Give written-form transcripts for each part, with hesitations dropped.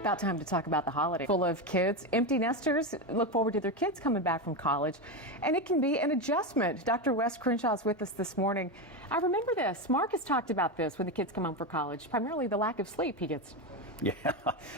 About time to talk about the holiday. Full of kids. Empty nesters look forward to their kids coming back from college, and it can be an adjustment. Dr. Wes Crenshaw is with us this morning. I remember this. Mark has talked about this when the kids come home for college, primarily the lack of sleep he gets. Yeah,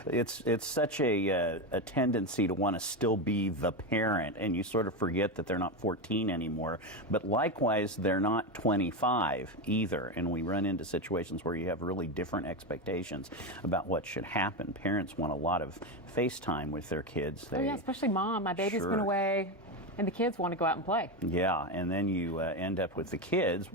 it's such a tendency to want to still be the parent, and you sort of forget that they're not 14 anymore. But likewise, they're not 25 either, and we run into situations where you have really different expectations about what should happen. Parents want a lot of FaceTime with their kids. Oh yeah, especially mom. My baby's been away. And the kids want to go out and play. Yeah, and then you end up with the kids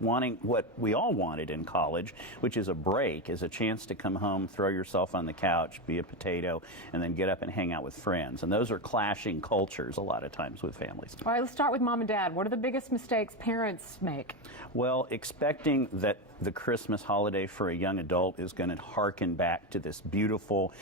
wanting what we all wanted in college, which is a break, is a chance to come home, throw yourself on the couch, be a potato, and then get up and hang out with friends. And those are clashing cultures a lot of times with families. All right, let's start with mom and dad. What are the biggest mistakes parents make? Well, expecting that the Christmas holiday for a young adult is going to harken back to this beautiful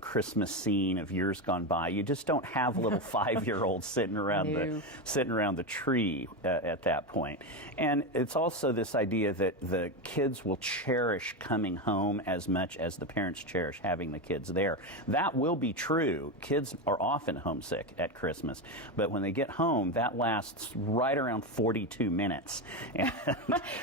Christmas scene of years gone by. You just don't have little 5-year-olds sitting around the tree at that point. And it's also this idea that the kids will cherish coming home as much as the parents cherish having the kids there. That will be true. Kids are often homesick at Christmas, but when they get home, that lasts right around 42 minutes. And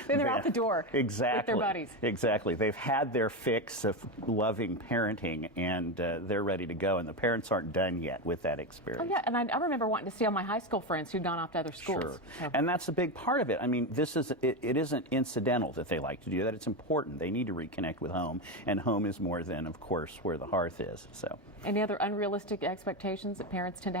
then they're out the door. Exactly. With their buddies. Exactly. They've had their fix of loving parenting, and they're ready to go, and the parents aren't done yet with that experience. Oh, yeah, and I remember wanting to see all my high school friends who'd gone off to other schools. Sure. So. And that's a big part of it. I mean, it isn't incidental that they like to do that. It's important. They need to reconnect with home, and home is more than, of course, where the hearth is. So. Any other unrealistic expectations that parents tend to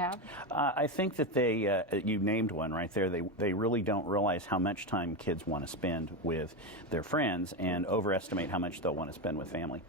have? I think that you named one right there. They really don't realize how much time kids want to spend with their friends and overestimate how much they'll want to spend with family.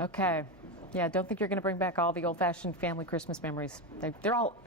Okay. Yeah, don't think you're going to bring back all the old-fashioned family Christmas memories. I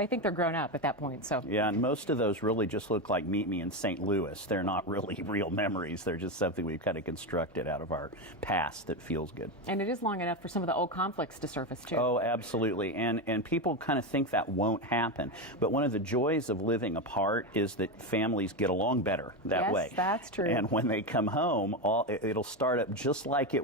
think they're grown up at that point. So. Yeah, and most of those really just look like Meet Me in St. Louis. They're not really real memories. They're just something we've kind of constructed out of our past that feels good. And it is long enough for some of the old conflicts to surface, too. Oh, absolutely. And people kind of think that won't happen. But one of the joys of living apart is that families get along better that way. Yes, that's true. And when they come home, it'll start up just like it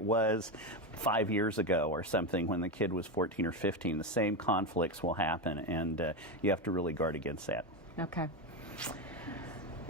was 5 years ago or something when the kid was 14 or 15. The same conflicts will happen, and you have to really guard against that. Okay.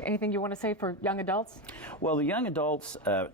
Anything you want to say for young adults? Well, the young adults, sort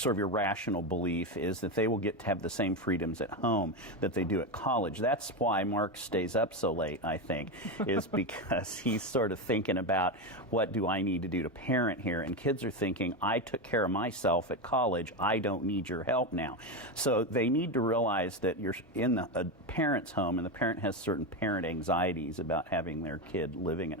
of irrational belief is that they will get to have the same freedoms at home that they do at college. That's why Mark stays up so late, I think, is because he's sort of thinking about what do I need to do to parent here. And kids are thinking, I took care of myself at college. I don't need your help now. So they need to realize that you're in a parent's home, and the parent has certain parent anxieties about having their kid living at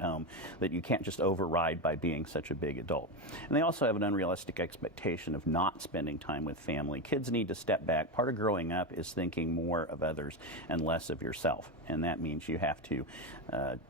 home that you can't just override by being such a big adult. And they also have an unrealistic expectation of not spending time with family. Kids need to step back. Part of growing up is thinking more of others and less of yourself. And that means you have to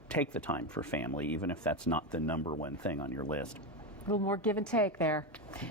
take the time for family, even if that's not the number one thing on your list. A little more give and take there.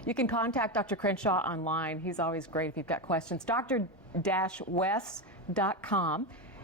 You can contact Dr. Crenshaw online. He's always great if you've got questions. Dr-Wes.com.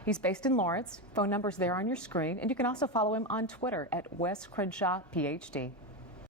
He's based in Lawrence. Phone number's there on your screen. And you can also follow him on Twitter at Wes Crenshaw, PhD.